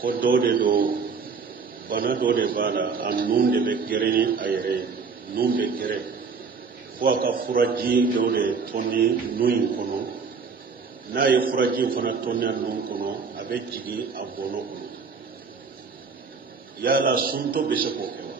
ko dode do bana dode bala annun de be gereni ayre nun be gere fo aka furaji dode tonni nuin kono na ye furaji fana tonni nun kono abe jigi abono kono yala sunto be se ko kewa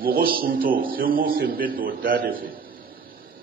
mogo sunto fengo fembe do dade fe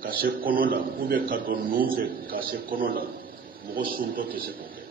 ka se kono la ube ka do nun fe ka se kono la mogo sunto ke se ko ke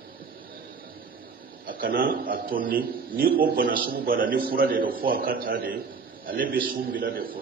akana atonni ni obana subu bala ni fura de fo akata de ale be sumbila de fo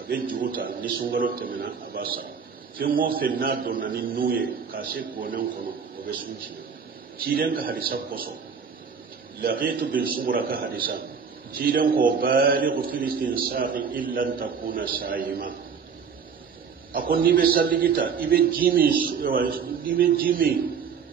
abe juruta ni sungalo temena abasa fengo fe na do na ni nuye ka se gonen kono obe sunci ciiden ka hadisa koso laqitu bil sumura ka hadisa ciiden ko balighu filistin saqi illa an takuna shayima akon ni be salligita ibe jimi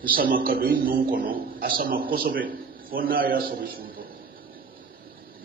sama kado nun kono asama kosobe fona ya sobe sunto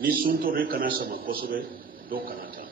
ni sunto re kana sama kosobe do kanata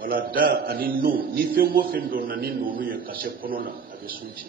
wala da ani nu ni fembo fendo na ni nu ye kase kono na abe sunci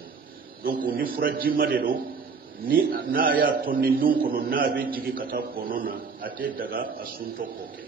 donc ni fura jima de do ni na ya tonni nun kono na be jigi kata kono na ate daga asunto koke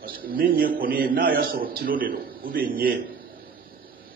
parce que min ye koni na ya soro tilo de do ube nye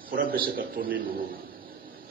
fura be se ka tonni nun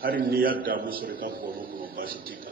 hari ni ya da musore ka kono ko basitika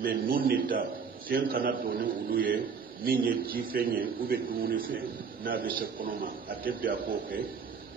mais nun ni da fen kana tonni uluye min ye jifenye ube dumuni fe na be se kono ma ate be akoke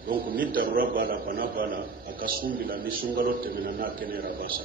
donc ni darura bala bana bala akasumbila ni sungalo temena na kenera basa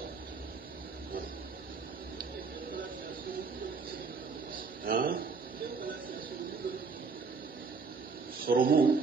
soromu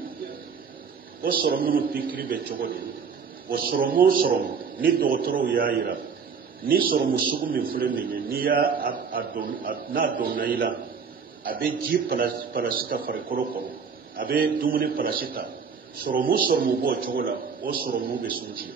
o soromu no pikiri be cogo de o soromu ni dɔgɔtɔrɔw y'a yira ni soromu sugu min filɛ nin ye n'i y'a n'a donna i la a bɛ ji palasi ta farikolo kɔnɔ a bɛ dumuni palasi ta soromu b'o cogo la o soromu bɛ sunci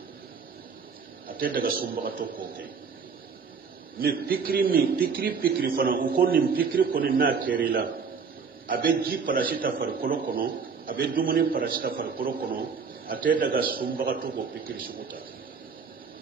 a tɛ daga sunbagatɔ k'o kɛ mais pikiri fana u ko nin pikiri kɔni n'a kɛra i la a bɛ ji palasi ta farikolo kɔnɔ a bɛ dumuni palasi ta farikolo kɔnɔ a tɛ daga sunbagatɔ k'o pikiri sugu ta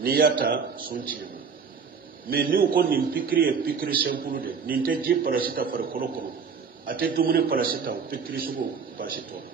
n'i y'a ta sun ci mais ni u ko nin pikiri ye pikiri simple de nin tɛ ji palasi ta farikolo kɔnɔ a tɛ dumuni palasi ta o pikiri sugu baasi t'o la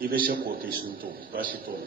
i bɛ se k'o kɛ sun to baasi t'o la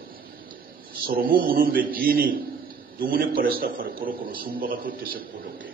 sɔrɔmu minnu bɛ ji ni dumuni palasi ta farikolo kɔnɔ sunbagatɔ tɛ se k'o dɔ kɛ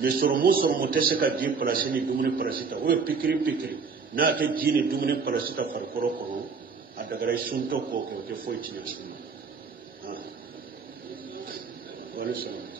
mais sɔrɔmu tɛ se ka ji palasi ni dumuni palasi ta o ye pikiri n'a tɛ ji ni dumuni palasi ta farikolo kɔnɔ a dagara i sun to k'o kɛ o tɛ foyi tiɲɛ sun na wali sɔrɔ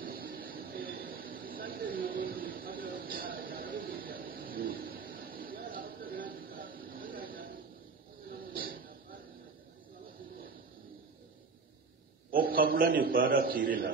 o kabula ni baara kiri la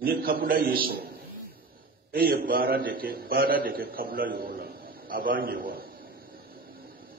ni kabula y'i sɔrɔ e ye baara de kɛ kabula yɔrɔ la a b'a ɲɛ wa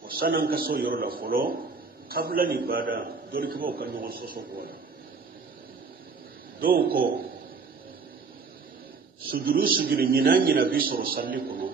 o san'an ka so yɔrɔ la fɔlɔ kabula ni baara dɔnnibagaw ka ɲɔgɔn sɔsɔ bɔ la dɔw ko sujuru ɲina bi sɔrɔ salli kɔnɔ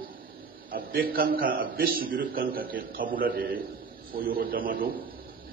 a bɛɛ sujuru kan ka kɛ kabula de ye fo yɔrɔ damadɔ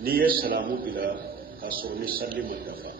n'i ye salamu bila ka sɔrɔ ni salli ma dafa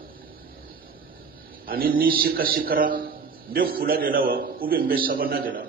ani ni sikara n bɛ fula de la wa ubiyɛn n bɛ sabanan de la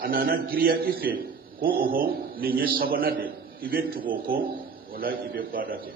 a nana giriya i fɛ ko nin ye sabanan de i bɛ tugu o kɔ wala i bɛ baara kɛ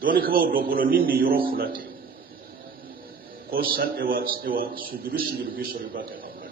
dɔnnibagaw dɔ bolo ni nin yɔrɔ fila tɛ ko sujuru bi sɔrɔ i b'a kɛ kabula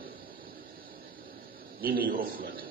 de ni nin yɔrɔ fila tɛ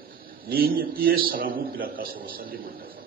ni i ye salamu bila ka sɔrɔ salli ma dafa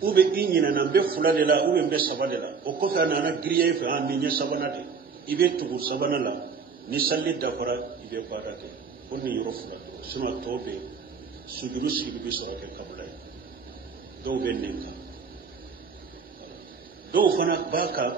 ube i ɲinɛna n bɛ fula de la ubiyɛn n bɛ saba de la o kɔfɛ a nana giriya i fɛ nin ye sabanan de i bɛ tugu sabanan la ni salli dafara i bɛ baara kɛ ko nin yɔrɔ fila don sinon tɔw bɛ sujuru bi sɔrɔ kɛ kabula ye dɔw bɛ nin kan dɔw fana b'a kan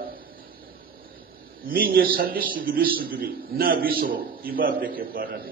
min ye salli sujuri n'a bi sɔrɔ i b'a bɛɛ kɛ baara de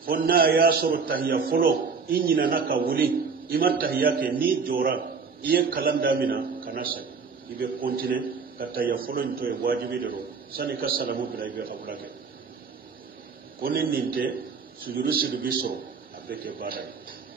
fo n'a y'a sɔrɔ tahiya fɔlɔ i ɲinɛna ka wuli i ma tahiya kɛ n'i jɔra i ye kalan damina kana sagi i bɛ continuer ka tahiya fɔlɔ in to ye wajibi de don sani ka salamu bila i bɛ kabula kɛ ko ni nin tɛ sujuru bi sɔrɔ a bɛɛ kɛ baara ye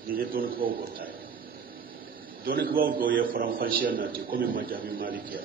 nin ye dɔnnibagaw bɔ ta ye doni ko do ye faranfasiya nati comme majabi malikiya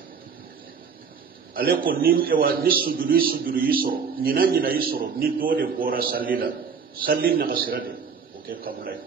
ale ko nim ewa ni sujuru yisoro nyina yisoro ni do de bora sallila sallin na kasirade oke kabulay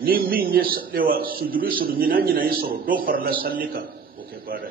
ni min ye ewa sujuru nyina yisoro do farla sallika oke bada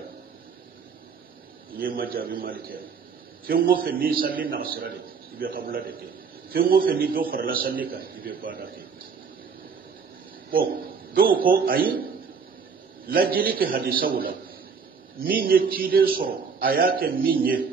ye majabi malikiya fengo fe ni sallin na kasirade ibe kabulade ke fengo fe ni do farla sallika ibe bada ke bon do ko ayi lajili ke hadisa wala minye tiden so ayake minye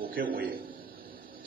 oke oye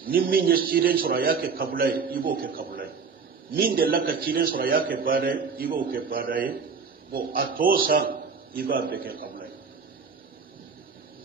ni minye tiden so ayake kabulay ibo ke kabulay min de laka tiden so ayake bada ibo ke bada bo atosa iba be ke kabulay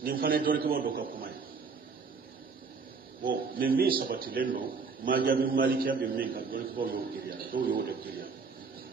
nim fane dol ke do ka kuma bo men mi sabati lendo ma jabi malikiya be min ka dol ko yo kiriya to yo de kiriya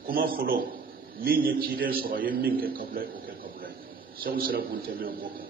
kuma folo min ye tiden so ayen min ke kabulay o ke kabulay sam sira bunte me boka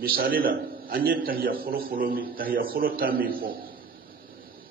misali la anye tahya folo mi tahya folo tami fo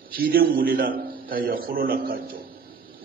tiden mulila tahya folo la kajo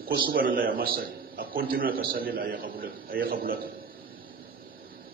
ko subhanallah ya masali a continue ka salila ya kabulay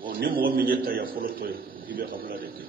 o ni mo min ye tahya folo to ibe kabulay de ke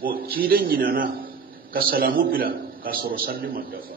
bo tiden nyinana ka salamu bila ka soro sallima dafa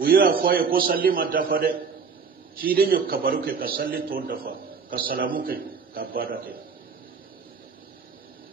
o ya fo ay ko sallima dafa de tiden yo kabaru ke ka salli to dafa ka salamu ke ka bada ke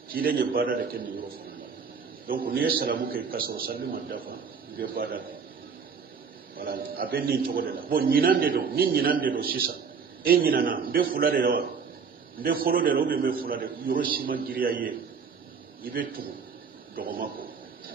tiden yo bada de ke ni yo fo donc ni salamu ke ka soro sallima dafa be bada ke wala abeni to de la bo nyinande do sisa e nyinana be fulade rawa be folo de robe be fulade Hiroshima giriya ye ibe tu do mako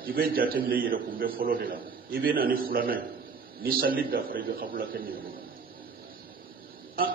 ibe jatem le yere ko be folo de la ibe na ni fulana ni salli da fara be kabula ke ni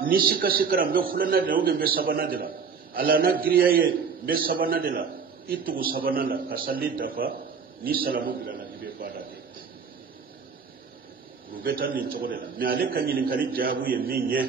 ni sikara be fulana de robe be sabana de la ala na giriya ye be sabana de la itu sabana la ka salli da fa ni salamu bila na ibe bada ke betan ni to de la mi ale kan yin kan jabu ye minye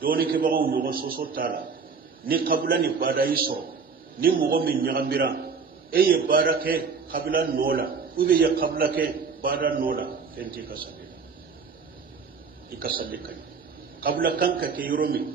doni ke bawo mo so tala ni kabula ni bada yiso ni mo min nyambira ye bada ke kabula nola ube ye kabula ke bada nola fenti ka sabe ikasalle kan kabula kan ka ke yoromi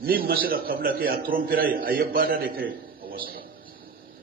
ni masala kabula ke a trompera ye bada de ke awasa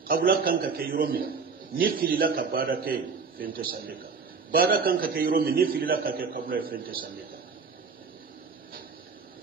kabula kan ka ke yoromi ni filila ka bada ke fenti sallika bada kan ka ke yoromi ni filila ka ke kabula fenti sallika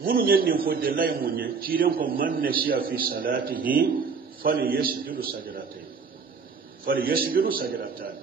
munu nyen fo de lay munye tiren ko man nasiya fi salatihi falyasjudu sajdatan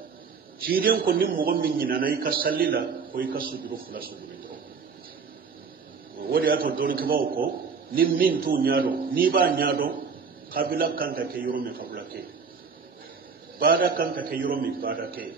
tiren ko nim mo min nyina nay ka sallila ko ka sujudu fula sujudu to wodi ato don ko bawo ko nim min tu nyaado ni ba nyaado kabila kan ka ke yoromi kabula ke bada kan ka ke yoromi bada ke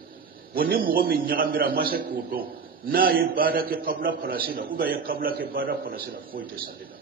woni mo min nyaamira mashe ko do na ye bada ke kabla palasila uba ye kabla ke bada palasila fo ite salila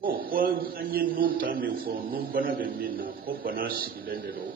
bon ko anyen non tame fo non bana be minna ko bana sigilende do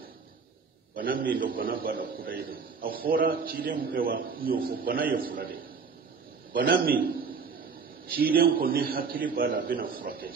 bana min do bana bala kudayde afora tidem bewa nyofo bana ye fulade banami ciden ko ni hakili bala bina furake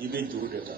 ibe jurudeta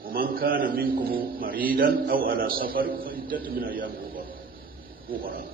ومن كان منكم مريضا او على سفر فعدة من ايام اخرى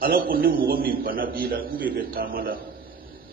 ala kunni mo min bana bila ube be tamala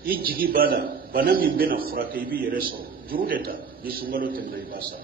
ijigi bala banami bina furake ibe yereso jurudeta ni sungalo tenna ibasa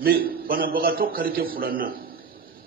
me bana bagato karite fulanna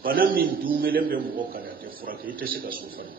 banami dumele be mo kala te furake ite sika sufana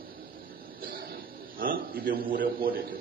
ibe mure bode ke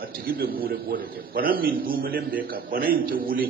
atigi be mure bode ke bana min dumelen be ka bana inte wuli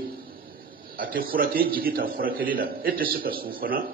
ate furake jigita furakeli la ete suka sufana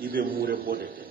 ibe mure bode ke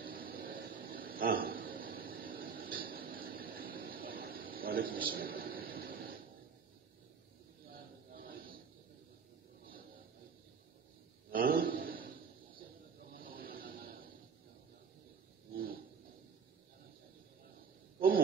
alaikum assalam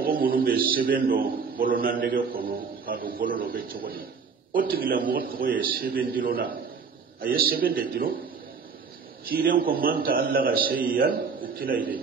mo munun be seben do bolona ndege kono ka do bololo be chogodi o tigila mo ko ye seben dilona aye seben de dilo ciren ko manta Allah ga shayyan utilaide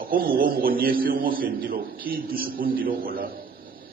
ako mo ni fe mo fen dilo ki dusukun dilo wala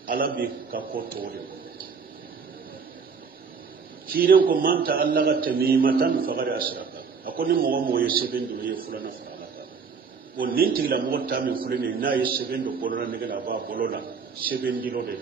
ala bi ka ko tole kiren ko manta Allah ga tamimatan faqad ashraka akoni mo ye sebendi ye fulana falaka ko ninti la mo tamin fulene na ye sebendo bolona ne ga ba bolona sebendi lo de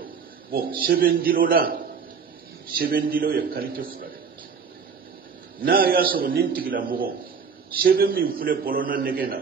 bo sebendi lo ye kalite fulade na ya so ninti la mo sebe min fule bolona ne ga na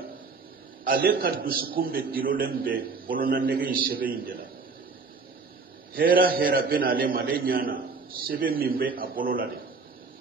ale ka dusukumbe dilo lembe bolona ne ga sebe indela hera bena ale male nyana sebe min be a bolola de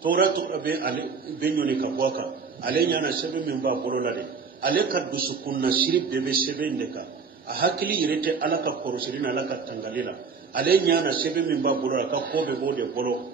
tora to be ale be nyoni ka boka ale nyana sebe min ba bolola de ale ka dusukunna shirib de be sebe ndeka a hakili yirete ala ka korosirina ala ka tangalila ale nyana sebe min ba bolola ka ko be bode bolo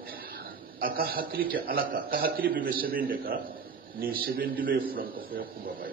aka hakili te ala ka hakili be sebe ndeka ni sebe ndilo e franco fo yakumba bay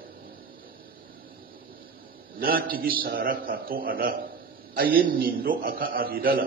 na tigi sara ka to ala ayen nindo aka abidala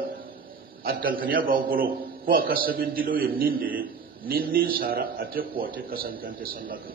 addankaniya ba bolo ko aka sabindilo ye ninde ninnin sara ate ko ate kasankante sallaka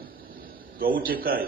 do wute kai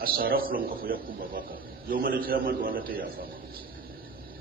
asara fulon ko yakum babaka yo mala kiyama do ala te yafa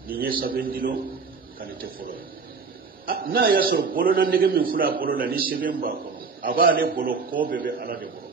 ni ye sabindilo kan te folo na ya sor bolo nan nege min fula bolo la ni seben ba ko aba le bolo ko bebe ala de bolo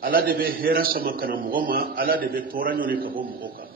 ala de be hera sama kana mugoma ala de be toranyo ne kabo mugoka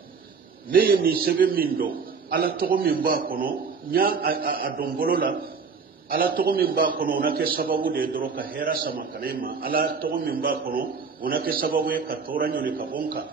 ne ye ni sebe min do ala togo min ba kono nya a dombolo la ala togo min ba kono na ke sababu de doro ka hera sama kanema ala togo min ba kono ona ke sababu e ka toranyo ne kabonka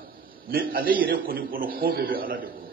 me ale yere ko ni bolo ko be ala de bolo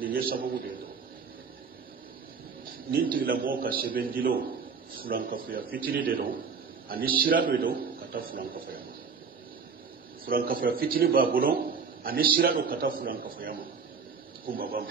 ni ye sababu de do ni tigla mo ka sebe ndilo fulan ka fuya fitini de do ani sira do kata fulan ka fuya fitini ba bolo ani sira do kata fulan ka fuya mo kumba bamba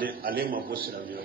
ne ale ma bo sira mira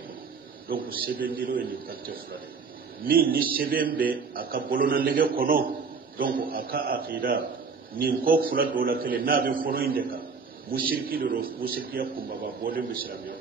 donc sebendiro ni kante fulade mi ni sebembe aka bolona lege kono donc aka aqida ni ko fula dola kele nabe fono indeka mushriki do mushriki kumba ba bole be sira mira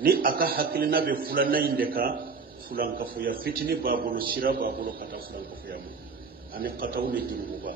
ni aka hakile nabe fula na indeka fulan ka fuya fitini ba bolo sira ba bolo kata fulan ka fuya mo ani kata ube dinu ba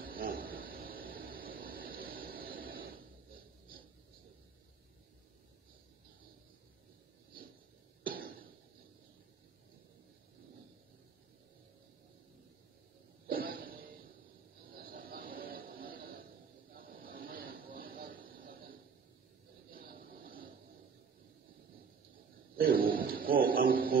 ko anko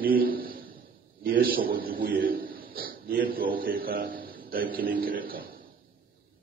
ni ye sogo jugu ye ni ye duwawu kɛ ka da kelen kelen kan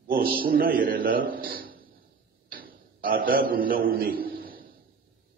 bon sunna yɛrɛ la adabu nawmi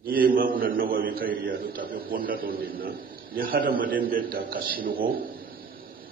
ni ye Imamuna Nawawi ka Riyadu ta bɛ bonda dɔ de na ni hadamaden bɛ da ka sinɔgɔ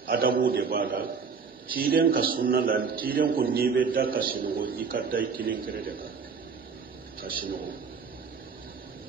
adabu de b'a la ciden ka sunna la ciden ko n'i bɛ da ka sinɔgɔ i ka da i kelen kelen de kan ka sinɔgɔ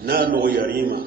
n'a nɔgɔyar'i ma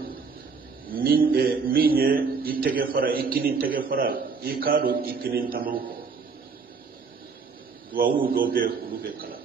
min ye i tɛgɛ fara i kini tɛgɛ fara i k'a dɔn i kini taman kɔ duwawu dɔw bɛ olu bɛ kala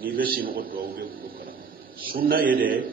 n'i bɛ sinɔgɔ duwawu bɛ olu kala sunna ye dɛ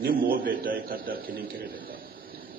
ni mɔgɔ bɛ da i ka da kelen kelen de kan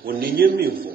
o ni ye min fɔ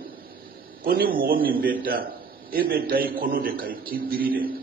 ko ni mɔgɔ min bɛ da e bɛ da i kɔnɔ de kan i t'i biri de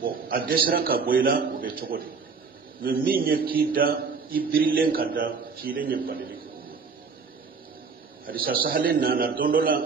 bon a dɛsɛra ka bɔ i la o bɛ cogo di mais min ye k'i da i birilen ka da ciden ye balili kɛ hadisa sahalen nana don dɔ la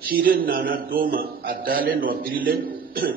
ciden nana dɔ ma a dalen don a birilen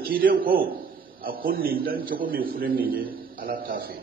ciden ko a ko nin dan cogo min filɛ nin ye ala t'a fɛ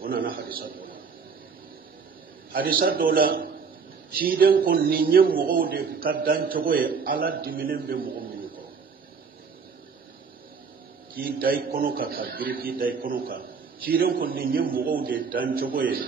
o nana hadisa dɔ la hadisa dɔ la ciden ko nin ye mɔgɔw de ka dan cogo ye ala diminen bɛ mɔgɔ minnu kɔrɔ k'i da i kɔnɔ kan ka biri k'i da i kɔnɔ kan ciden ko nin ye mɔgɔw de dan cogo ye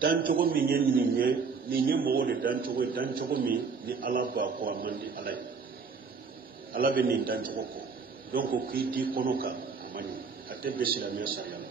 dan cogo min ye nin ye mɔgɔw de dan cogo ye dan cogo min ni ala b'a kɔ a man di ala ye ala bɛ nin dan cogo kɔ donc k'i di kɔnɔ kan o man ɲi a tɛ bɛn silamɛya sariya la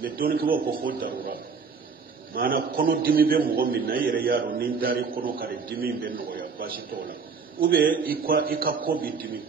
mais dɔnnikɛlaw ko fo darura maana kɔnɔ dimi bɛ mɔgɔ min na i yɛrɛ y'a dɔn ni dari kɔnɔ kari dimi bɛ nɔgɔya baasi t'o la ou bien i ka kɔ b'i dimi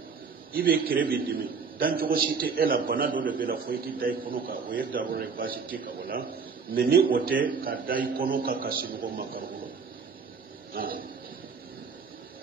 i bɛ kere b'i dimi dan cogo si tɛ e la bana dɔ de bɛ la fo i t'i da i kɔnɔ kan o ye darura ye baasi tɛ ka o la mais ni o tɛ ka da i kɔnɔ kan ka sinɔgɔ makarikolo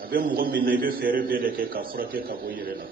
a bɛ mɔgɔ min na i bɛ fɛɛrɛ bɛɛ de kɛ ka furakɛ ka bɔ i yɛrɛ la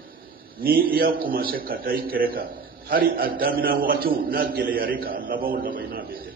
ni i y'a commencé ka da i kɛrɛ kan hari adamina wakati na gele yareka Allah ba wala bayna bete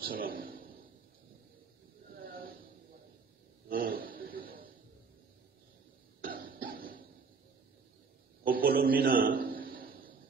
salam o bolo mina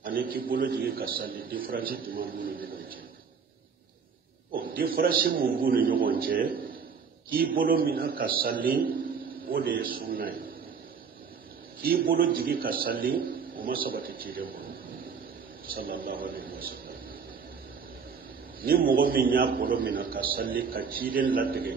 ani ki bolo jige kasali difference tuma bolo de gonche o difference mun bolo de gonche ki bolo mina kasali o de sunna ki bolo jige kasali o masabata cire ko sallallahu alaihi wasallam ni mogo min ya bolo mina kasali ka ciden ladege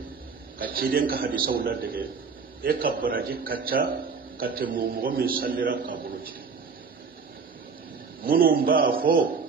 ka ciden ka hadisaw ladege e ka baraji kacha ka te mogo min sallira ka bolo jige munun ba fo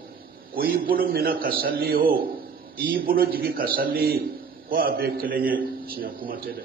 ko i bolo mina kasali o i bolo jigi kasali ko abe kelenye cinya kuma te de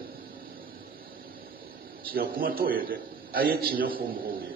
cinya kuma to ye de aye cinya fo mo ye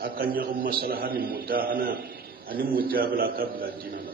akanya masala hani mudahana ani mujabala kabla dinala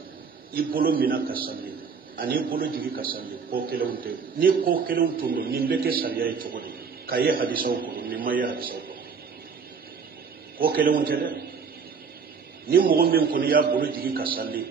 i bolo mina kasali ani bolo jigi kasali ko kelonte ni ko kelonto ni mbeke sariya e chogodi kaye hadiso ko ni maya hadiso ko kelonte de ni mogo min kono ya bolo jigi kasali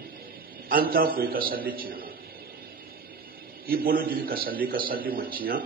anta fo kasali cinya i bolo jigi kasali ma cinya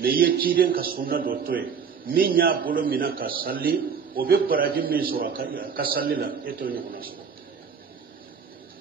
me ye ciden ka sunna do toy min ya bolo mina kasali o be baraji min sura kasali la eto ni kono so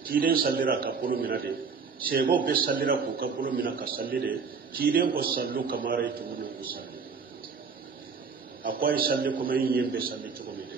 ciden sallira ka bolo mina de sego be sallira ko ka bolo mina kasali de ciden ko sallu kamare to no ko salli akwai salli ko men yembe salli to mi de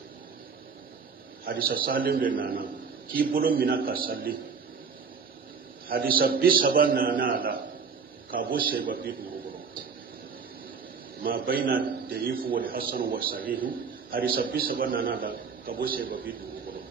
hadisa salim de nana ki bolo mina kasali hadisa bisaba nana ala ka bo seba bid no bolo ma baina da'if wal hasan wa sahih hadisa bisaba nana ala ka bo seba bid no bolo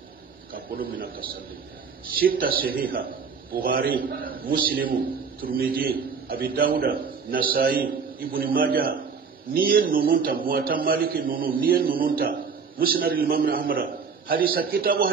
ka bolo mina kasali sita sahiha bukhari muslim turmiji abi dauda nasai ibn majah niye nununta muata maliki nunu niye nununta musnad al-imam ahmad hadisa kitabu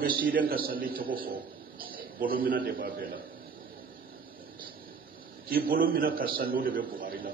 be siden ka salli to fo bolo mina de babela ki bolo mina ka sallo de be bukhari la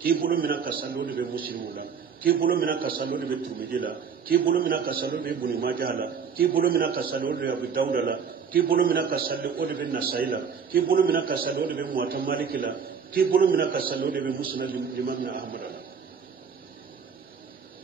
ki bolo mina ka sallo de be muslim la ki bolo mina ka sallo de be turmiji la ki bolo mina ka sallo de ibn majah la ki bolo mina ka sallo de abu dauda la ki bolo mina ka sallo de be nasai la ki bolo mina ka sallo de be muata maliki la ki bolo mina ka sallo de be musnad al-imam ahmad la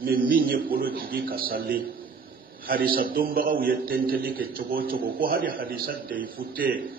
me minye bolo jigi ka salli hadisa dombaga ye tenteli ke chogo ko hadi hadisa de fute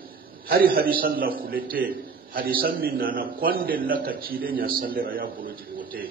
hari hadisa la fulete hadisa minana kwande la ka chide nya sallera ya bolo jigi wote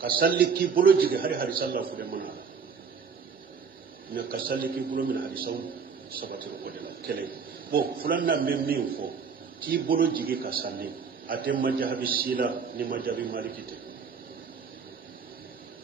ka salli ki bolo jigi hari hadisa la fule mana ne ka salli ki bolo min hadisa sabatu ko de la kele bo fulanna memmi fo ki bolo jigi ka salli ate majhabi sila ni majhabi malikite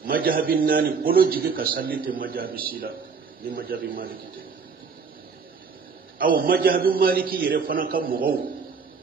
majhabin nani bolo jige ka sallite majhabi sila ni majhabi maliki te aw majhabin maliki yere fana ka mugaw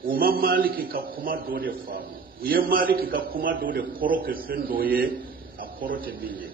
umma maliki ka kuma dole fa ye maliki ka kuma dole koro ke fendo ye a koro te binye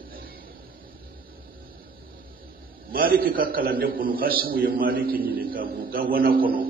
maliki ka kalande bunu khasmu ye maliki nyine ka mu ga wana kono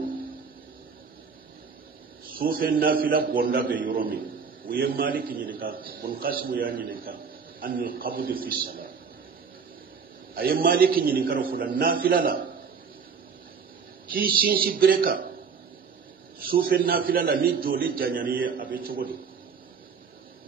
sufen nafila gonda be yoromi ye maliki nyine ka bunu khasmu ya nyine ka أن القبض في الصلاة أي مالك ينكر فلان نافلة لا كي سينسي بريكا سوف النافلة لا نجولي جانية أبي تقولي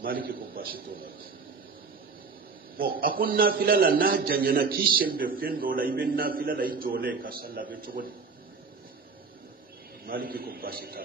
مالك كوباسي تولا bo akun nafila la na janyana ki sembe fendo la ibe nafila la ijole ka salla be tugodi maliki ko basita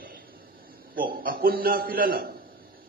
bo akun nafila la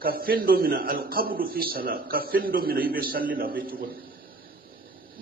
ka fendo mina al-qabdu fi salat ka fendo mina ibe salli la be tugodi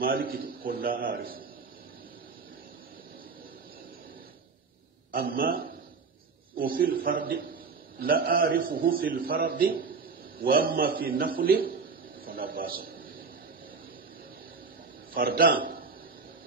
maliki ko la arif amma وفي الفرد لا أعرفه في الفرد وأما في النفل فلا بأس فردا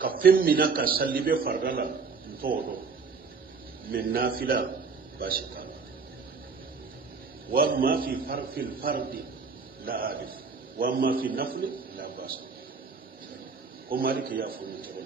كفم منك سلبي فردا لا نتورو من نافلة باشكا وأما في الفرد لا أعرف وأما في النفل لا بأس ومالك يفهم ترى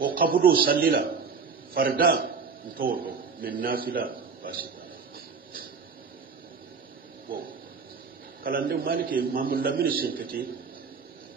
وقبضوا سللا farda ntodo men nafila basita bo kalande malike mamul lamin shinkati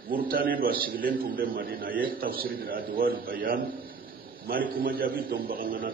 murtane do asigilen tumbe madina ye tafsir dira adwal bayan maliki majabi domba ngana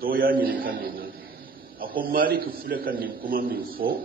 do ya ni kanina akon maliki fule kan ni kuma min fo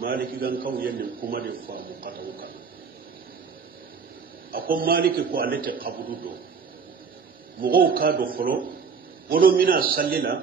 maliki gan kaw yen kuma de fa mu katawu kan akon maliki ko alete qabudu do mugo ka do folo bolo mina sallila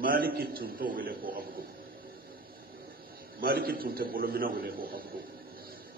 maliki tunto wele ko abudu maliki tunte bolo mina wele ko abudu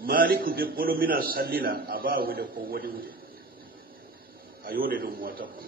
maliki be bolo mina sallila aba wele ko wodi wudi ayode do muwata ko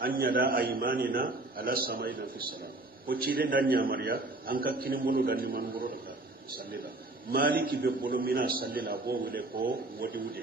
anya da aymanina ala samaina fi salam ko cire danya mariya an ka kini mulu ganni man boro da sallila maliki be bolo mina sallila bo wele ko wodi wudi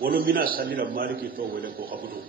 bolo mina sallila maliki to wele ko abudu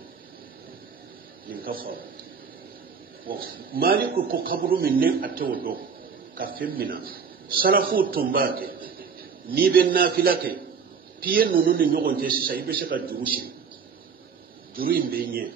nin kafa maliku ko kaburu min ne atodo ka femmina salafu tumbake ni ben nafilake piye nunu ni nyogon te sisa ibe se ka jurusi juru imbe nye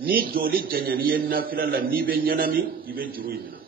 ni joli janyani yen nafila la ni ben nyanami ibe juru imina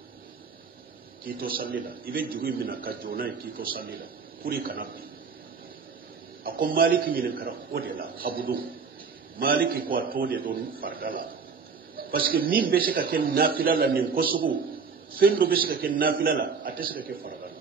kito sallila ibe juru imina ka jona kito sallila kuri kanabi akon maliki min kara odela abudu maliki ko atode don fardala parce que min be se ka ken nafila la nin kosugo fendo be se ka ken nafila la atese ka ke fardala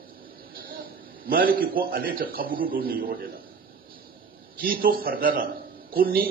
maliki ko aleta kabudu do ni yode la kito fardala kunni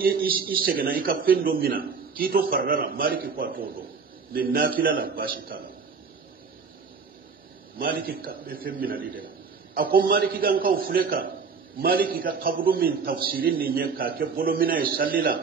isegena ika fendo mina kito fardala maliki ko atodo le nafila la bashitala maliki ka be femmina lidela akon maliki gan ka fuleka maliki ka kabudu min tafsirin ni nya ka ke bolo mina e sallila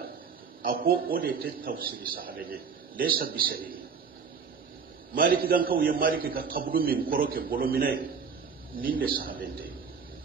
ako ode te tafsiri sahalenye laysa bisari maliki gan kaw ye maliki ka kabudu min koroke bolo mina ninde sahalente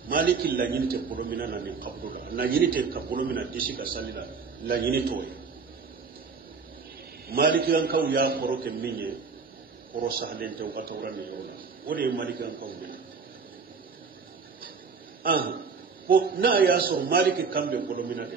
maliki la nyinte bolo mina na ni kabudu la nyinte ka bolo mina disi ka salila la nyinte toy maliki gan kaw ya koroke minye koro sahalente o katawra ni yola ode maliki gan kaw min ko na ya so maliki kambe bolo mina de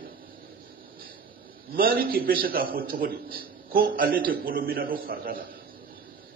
maliki be se ka fo togodi ko alete bolo mina do fardala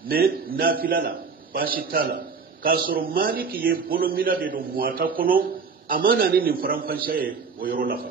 ne nafila la bashitala kasoro maliki ye bolo mina de do muata kono amana ni faram fansha ye o yoro la fa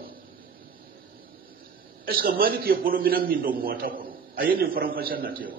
est ce que maliki ye bolo mina min do muata kono ayeni faram fansha na tewa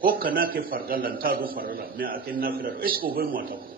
ko kana ke fardala ta do fardala me aken nafila est ce que o be muata kono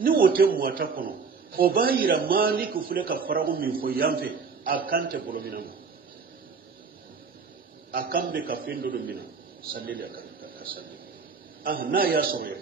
ni wote muata kono o bayira maliki fule ka faragu min fo yamfe akante bolo mina akambe ka fendo do mina sallele ka salli na ya soye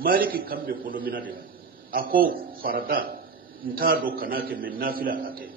maliki kambe bolo mina de ako farada ntado kanake men nafila ate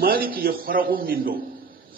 maliki ya faragu min do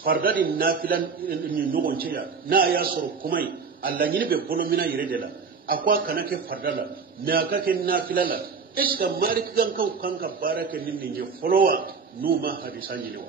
farda din nafila ni nogon ceya na ya soro kumai alla nyini be bolo mina yiredela akwa kanake fardala me akake nafila la eska maliki gan kaw kanka baraka ninni nge followa numa hadisa nyini wa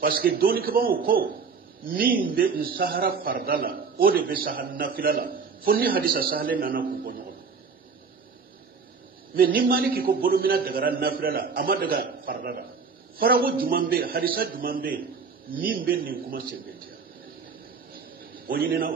parce que doni ke bawo ko min be sahara fardala o de be sahara nafila la fonni hadisa sahale nana ku ko nyon me ni maliki ko bolo mina daga nafila la ama daga fardala farawo jumambe hadisa jumambe min be ni kuma sebetiya woni ne na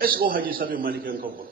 est-ce que hadisa be maliki gan ko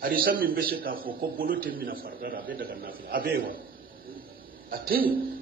hadisa min be se ka fo ko bolo temina fardala be daga nafila abewa ate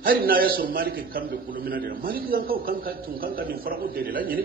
hari na yaso maliki kambe bolo mina de maliki gan kaw kanka tun kanka din farako de la nyini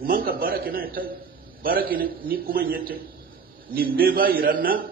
manka barake na tay barake ni kuma nyette ni mbeba iranna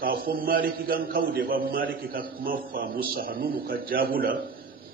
ka fo maliki gan kaw de ba maliki ka kuma fa musa hanunu ka jabula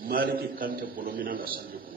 maliki kante bolo mina ga salli ko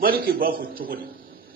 maliki ba fo togodi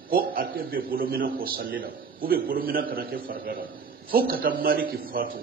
ko ate be bolo mina ko sallila ube bolo mina kana ke fargara fo kata maliki fatu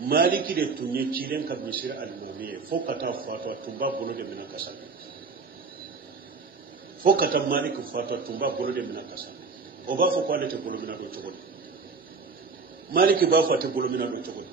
maliki de tunye chilen ka misir al-mumiye fo kata fatu tumba bolo de mina kasal fo kata maliki fatu tumba bolo de mina kasal o ba fo kwalete bolo mina do chogol maliki ba fatu bolo mina do chogol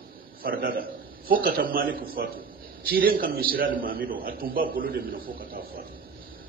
fardada fo kata maliki fatu chilen ka misir al-mamido atumba bolo de mina fo kata fatu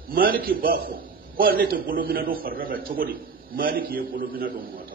maliki ba fo kwalete bolo mina do fardada chogoli maliki ye bolo mina do muata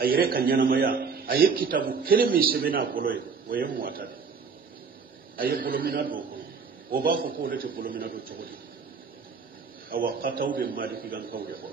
ayire kanyana maya aye kitabu kele mi sebena boloy waye muata aye bolo mina do ko o ba ko ko le te bolomina do chogodi awa qataw be maliki gan kawde ko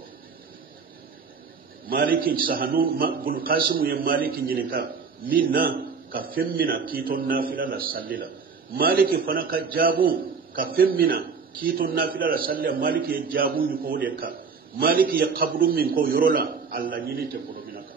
maliki sahanu bun qasim ya maliki nyinika minna ka femmina kiton nafila la sallila maliki fana ka jabu ka femmina kiton nafila la sallila maliki ya jabu ni ko de ka maliki ya qabru min ko yorola alla nyini te bolomina ka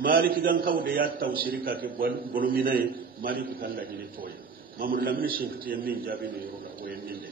maliki gan kawde ya tawsirika ke bolomina maliki kan la nyini toye mamul lamni shinkati min jabi no yorola o yenninde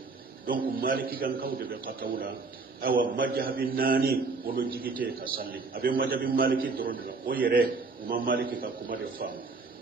donc maliki gan kawde be qatawla awa majhabin nani wolo jigite ka salli abe majhabin maliki doronde o yere uma maliki ka kuma de fam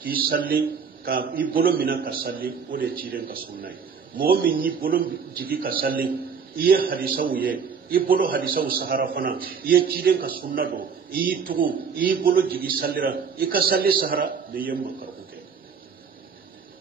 ki salli ka i bolo mina ka salli o de ciren ka sunnay mo min ni bolo jigi ka salli iye hadisa uye i bolo hadisa sahara fana iye ciren ka sunna do i tugu i bolo jigi sallira i ka salli sahara me yem makarhu ke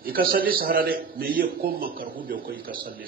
i ka salli sahara de me ye ko makarhu de ko i ka salli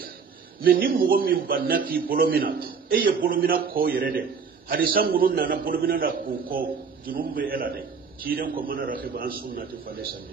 mais ni mogo min banna k'i bolo mina e ye bolo mina ko yɛrɛ dɛ hadisa minnu nana bolo mina la k'u kɔ junubu bɛ e la dɛ ciiden ko mana rakiba an sunnati fale sami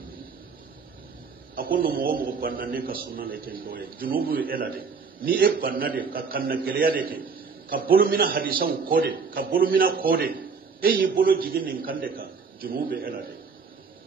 a ko no mogo mogo banna ne ka sunna le tɛ dɔ ye junubu bɛ e la dɛ ni e banna de ka kanna gɛlɛya de kɛ ka bolo mina hadisaw kɔ de ka bolo mina kɔ de e y'i bolo jigin nin kan de kan junubu bɛ e la dɛ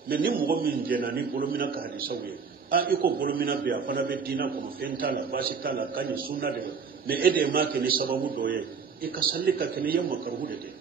mais ni mogo min jɛna ni bolo mina ka hadisaw ye iko bolomina be afana be dina kono fentala basi tala kanye sunna de me ede ma ke ni sababu doye e kasallika ke ni yamma karhude de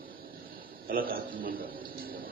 ala ta hatimanda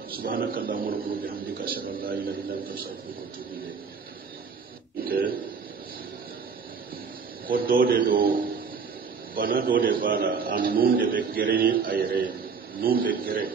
subhanaka allahumma wa bihamdika ashhadu an la ilaha illa anta astaghfiruka wa atubu ilayk ko dode do bana dode bala an nunde be gereni ayre numbe gere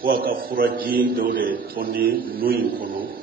fo ka furaji dode tonni nuyin kono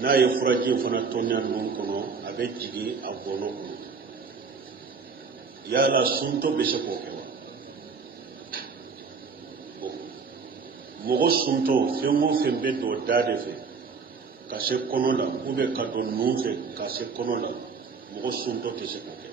n'a ye furaji fana tɔnya ninnu kɔnɔ a bɛ jigin a bɔnɔ kɔnɔ yala sunto bɛ se k'o kɛ wa mɔgɔ sunto fɛn o fɛn bɛ don da de fɛ ka se kɔnɔ la ou bien ka don nun fɛ ka se kɔnɔ la mɔgɔ sunto tɛ se k'o kɛ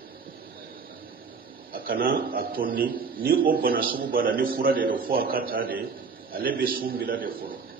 a kana a tɔnni ni o bana sugu b'a la ni fura de don fo a ka taa de ale bɛ sun bila de fɔlɔ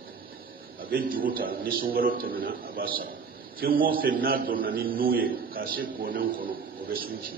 a bɛ juru ta ni sunkalo tɛmɛna a b'a sara fɛn o fɛn n'a donna ni nun ye k'a se gɔnɛw kɔnɔ o bɛ sun ci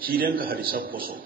ciden ka hadisa kosɔn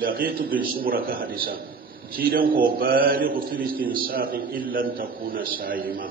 laqitu bin sumura ka hadisa ciden ko balighu fil istinsaqi illa an takuna shayima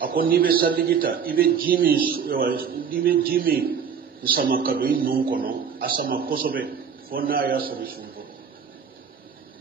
a ko n'i bɛ saliji ta i bɛ ji min sama ka don i nun kɔnɔ a sama kosɛbɛ fo n'a y'a sɔrɔ sun kɔrɔ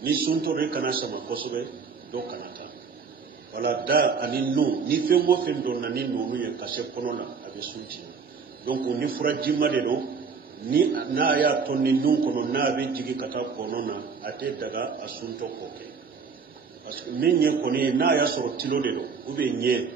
ni sun tora i kana sama kosɛbɛ dɔ kana taa wala da ani nun ni fɛn o fɛn donna ni nunu ye ka se kɔnɔ la a bɛ sun ci donc ni furajima de don ni n'a y'a tɔn ni nun kɔnɔ n'a bɛ jigin ka taa kɔnɔ na a tɛ daga a suntɔ k'o kɛ parce que min ɲɛ kɔni ye n'a y'a sɔrɔ tilo de don ou bien ɲɛ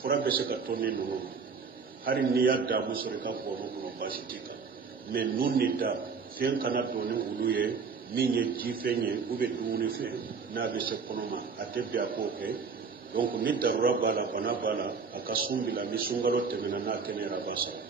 fura bɛ se ka tɔn ni nunu ma hali n'i y'a daamu sɔrɔ i ka kɔnɔ kɔnɔ baasi t'i kan mais nun ni da fɛn kana don ni olu ye min ye ji fɛn ye ou bien dumuni fɛn n'a bɛ se kɔnɔ ma a tɛ bɛn a k'o kɛ donc ni darura b'a la bana b'a la a ka sun bila ni sunkalo tɛmɛna n'a kɛnɛyara a b'a sara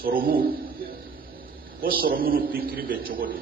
sɔrɔmu ko sɔrɔmu ni pikiri bɛ cogo di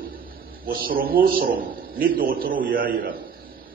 wa sɔrɔmu sɔrɔmu ni dɔgɔtɔrɔw y'a jira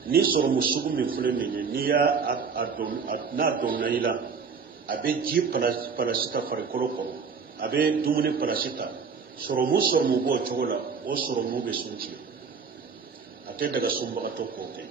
ni sɔrɔmu sugu min filɛ nin ye n'i y'a dɔn n'a dɔnna i la a bɛ ji palasi ta farikolo kɔrɔ a bɛ dumuni palasi ta sɔrɔmu b'o cogo la o sɔrɔmu bɛ sun ci a tɛ daga sunbagatɔ k'o kɛ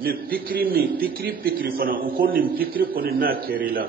mais pikiri fana u ko nin pikiri kɔni n'a kɛra i la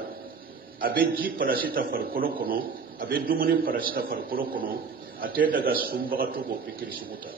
a bɛ ji palasi ta farikolo kɔnɔ a bɛ dumuni palasi ta farikolo kɔnɔ a tɛ daga sunbagatɔ k'o pikiri sugu ta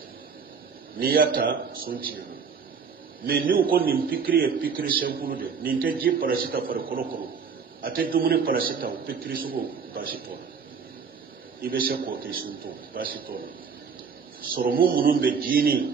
n'i y'a ta sun ci mais ni u ko nin pikiri ye pikiri simple de nin tɛ ji palasi ta farikolo kɔnɔ a tɛ dumuni palasi ta o pikiri sugu baasi t'o la i bɛ se k'o kɛ sun to baasi t'o la sɔrɔmu minnu bɛ ji ni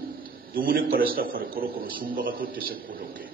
dumuni palasi ta farikolo kɔnɔ sunbagatɔ tɛ se k'o dɔ kɛ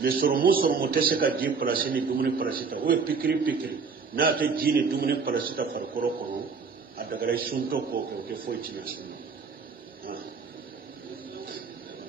mais sɔrɔmu tɛ se ka ji palasi ni dumuni palasi ta o ye pikiri n'a tɛ ji ni dumuni palasi ta farikolo kɔnɔ a dagara sun to k'o kɛ o tɛ foyi tiɲɛ sun na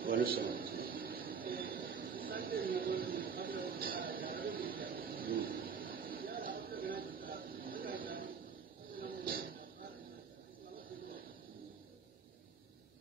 wali sɔrɔ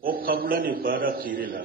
o kabula ni bara kirila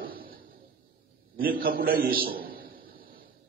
ni kabula yeso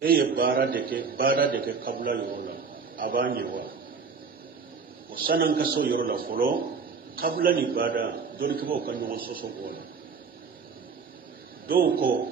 eye bara deke kabula yorola abanyewa o sanan kaso yorola folo kabula ni bada don kibo kan no soso bola do ko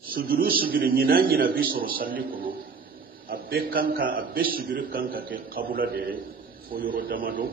sujuru nyina bisoro salli kono abbe sujuru kanka ke kabula de fo yoro damado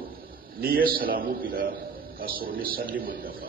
ni ye salamu bila kasoro ni salli mandafa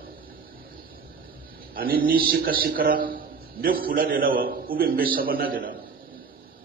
ani ni sikara be fula de lawa ube mbe sabana de la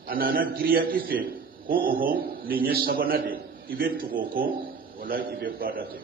anana griya ife ko oho ni nye sabana de ibe tugo ko wala ibe badate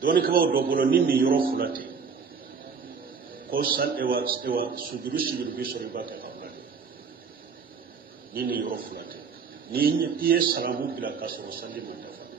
doni ko do bolo ni yoro fulate ko sal ewa sujuru bi sori baka kabla ni yoro fulate ni ye salamu bila kasoro salli mandafa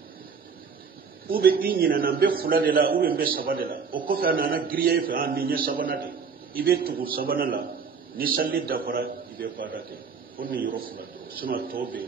ube inyina na mbe fula de la ube mbe saba de la o kofe anana griya ife ni nye sabana de ibe tugu sabana la ni salli dafara ibe badate ko ni yoro fulate suna tobe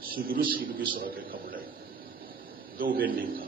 sujuru bi sori ke kabla do be ninka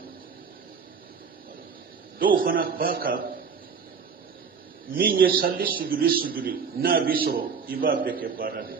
do fana baka minye salli sujudi na bi soro iba beke badade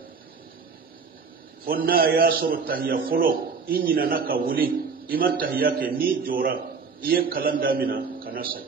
fonna ya soro tahiyya folo inyina naka wuli ima tahiyya ke ni jora iye kalanda mina kana sa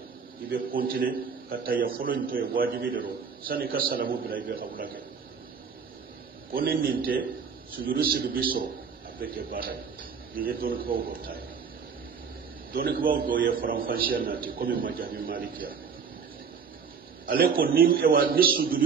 ibe kontine ka tahiyya folo into e wajibi de ro sani ka salamu bila ibe kabula ke konen ninte sujudi bi soro abeke badade ni ye don ko do tay don ko do ye faranfasiya nati comme majami malikiya ale ko nim ewa ni sujudi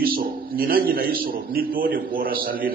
yiso nyina yiso ni do de bora salli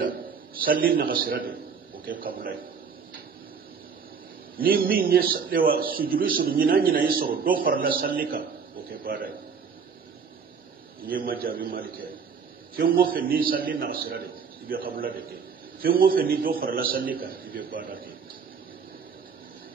na kasirade o ke kabulay ni min ye ewa sujudi nyina yiso do farla sallika o ke baray ni majami malike fengo fe ni salli na kasirade ibe kabulade ke fengo fe ni do farla sallika ibe badake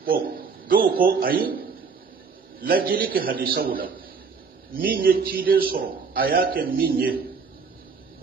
o do ko ay lajili ke hadisa wala minye chiden soro ayake minye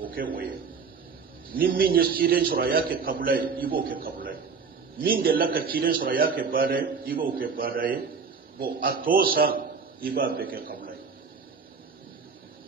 oke waye ni minye chiden soro ayake kabula ibo ke kabula min de laka chiden soro ayake bade ibo ke bade bo atosa iba be ke kabula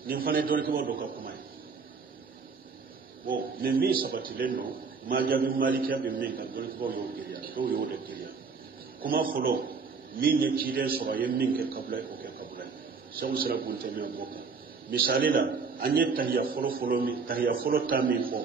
ni fane dole ke bo ka kuma bo ne mi sabati leno ma jabi malikiya be min kan dole ke bo yo giriya do yo do giriya kuma folo minye chiden soro ayake min ke kabula o ke kabula sabu sira bunte mi boka misali la anye tahiyya folo tami fo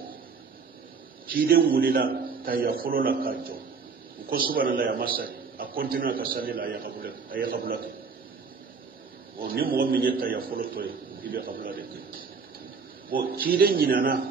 kiden wulila tahiyya folo la kajo ko subhanallah ya masali a continue ka sali la ya kabula ke o ni mo mi nyeta ya folo to ibe kabula de o kiden nyinana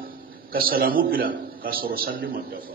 ka salamu bila ka soro salli madafa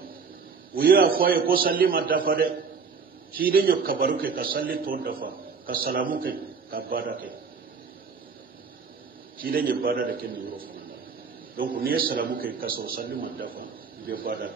o ya fo ay ko salli madafa de kiden yo kabaru ke ka salli to dafa ka salamu ke ka bada ke kile nye bada de ken yoro fana donc ni salamu ke kaso salli madafa be bada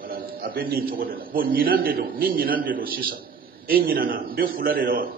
wala abeni chogo de la bo nyinande do sisa e nyinana be fulade rawa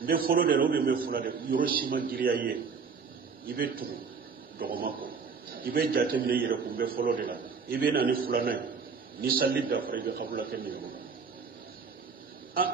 be folo de robe be fulade yoro sima giriya ye ibe turu dogo mako ibe jatem ne yere ko be folo de la ibe na ni fulana ni salli da fara be kabula ken yoro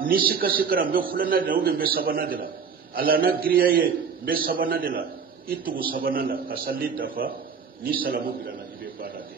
ni sikara be fulana de robe be sabana de la ala na giriya ye be sabana de la itu sabana la kasalli dafa ni salamu bila na ibe bada de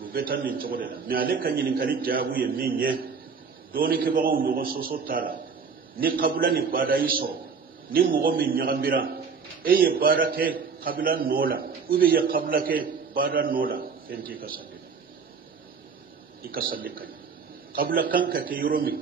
rubetan ni chogo de la mi ale kan yin kali jabu ye minye doni ke bawo no soso tala ni kabula ni bada yiso ni mo min nyagambira eye bada ke kabila nola ube ye kabula ke bada nola fenti kasalli ikasalli kan kabula kanka ke yoromi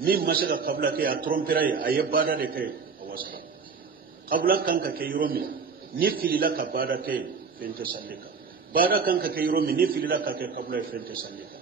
min masaka kabula ke a trompera ye aye bada de ke awasa kabula kanka ke yoromi ni filila ka bada ke fente sallika bada kanka ke yoromi ni filila ka ke kabula fente sallika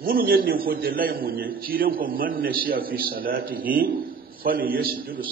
munu nyen ni fo de lay munye tiren ko man ne shiya fi salatihi fali yasjudu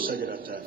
sajdatan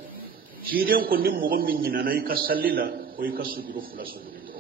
tiren ko nim mo min nyina nay ka sallila ko ka sujudu fula sujudu to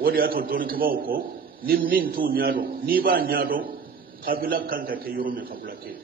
wodi ato don ke bawo ko nim min tu nyaado ni ba nyaado kabila kanka ke yoromi kabula ke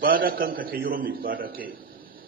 bada kanka ke yoromi bada ke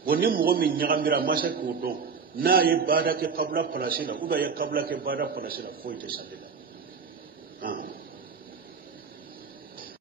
woni mo min nyagambira masa ko do na ye bada ke kabula palasila uba ye kabula ke bada palasila fo ite sallila